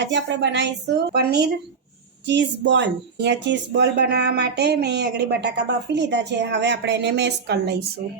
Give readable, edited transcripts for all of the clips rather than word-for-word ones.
આજે આપણે બનાવીશું પનીર ચીઝ બોલ। અહીંયા ચીઝ બોલ બનાવવા માટે મેં આગળ બટાકા બાફી લીધા છે। હવે આપણે એને મેશ કરી લઈશું।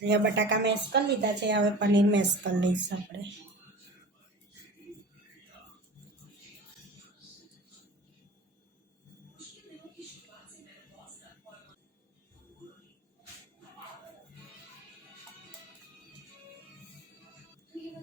અહીંયા બટાકા મેશ કરી લીધા છે। હવે પનીર મેશ કરી લઈશું આપણે।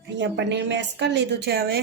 અહીંયા પનીર મેશ કરી લીધું છે। હવે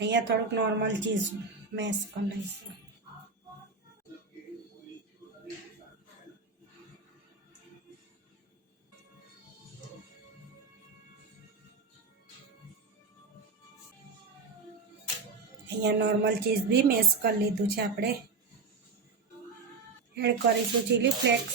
અહીંયા થોડુંક નોર્મલ ચીઝ મેશ કરી લઈશું। અહીંયા નોર્મલ ચીઝ બી મેશ કરી લીધું છે। આપણે એડ કરીશું ચીલી ફ્લેક્સ,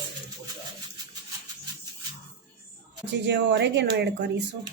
પછી જે ઓરેગેનો એડ કરીશું,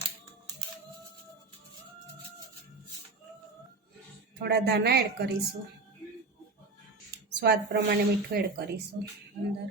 થોડા ધાણા એડ કરીશું, સ્વાદ પ્રમાણે મીઠું એડ કરીશું, અંદર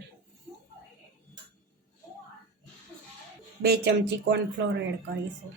2 ચમચી કોર્નફ્લોર એડ કરીશું,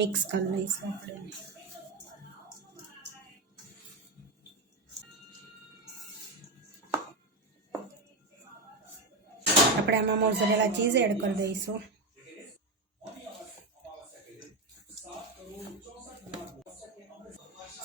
મિક્સ કરી લઈશું આપણે। આપણે આમાં મોઝરેલા ચીઝ એડ કરી દઈશું।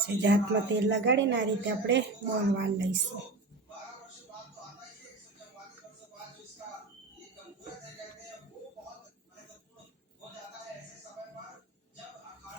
સીધા હાથમાં તેલ લગાડીને આ રીતે આપણે બોલ વાળી લઈશું।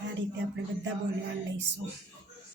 આ રીતે આપણે બધા બોલ વાળી લઈશું।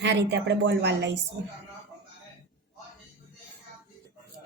આ રીતે આપણે બોલ વાળી લઈશું।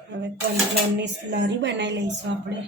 હવે કોર્નફ્લોરની સ્લરી બનાવી લઈશું આપણે।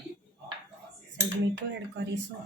સહેજ મીઠું એડ કરીશું।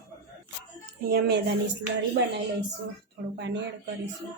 અહીંયા મેદાની સ્લરી બનાવી લઈશું, થોડું પાણી એડ કરીશું।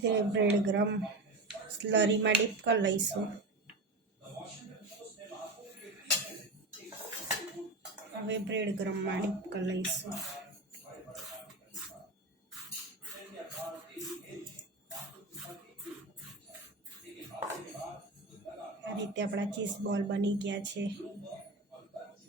તે બ્રેડ ગરમ સ્લરીમાં ડીપ કરી લઈશું। હવે બ્રેડ ગરમમાં ડીપ કરી લઈશું। આ રીતે આપણા ચીઝ બોલ બની ગયા છે।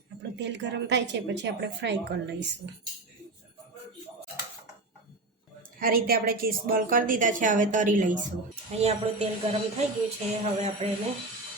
આપણું તેલ ગરમ થાય છે પછી આપણે ફ્રાય કરી લઈશું। આ રીતે આપણે ચીઝ બોલ કરી દીધા છે। હવે તળી લઈશું। અહીંયા આપણું તેલ ગરમ થઈ ગયું છે। હવે આપણે એને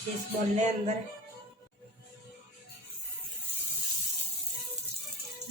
ચીઝ બોલને અંદર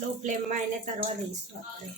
લો ફ્લેમમાં એને તળવા દઈશું આપણે।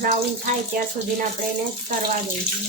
બ્રાઉન થાય ત્યાં સુધી આપણે એને તળવા દઈશું।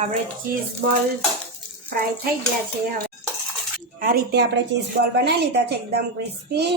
આપણે ચીઝ બોલ ફ્રાય થઈ ગયા છે। હવે આ રીતે આપણે ચીઝ બોલ બનાવી લીધા છે, એકદમ ક્રિસ્પી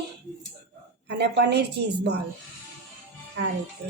અને પનીર ચીઝ બોલ આ રીતે।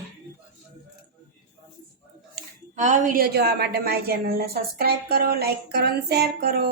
આ વિડીયો જોવા માટે મારી ચેનલને સબસ્ક્રાઈબ કરો, લાઈક કરો અને શેર કરો।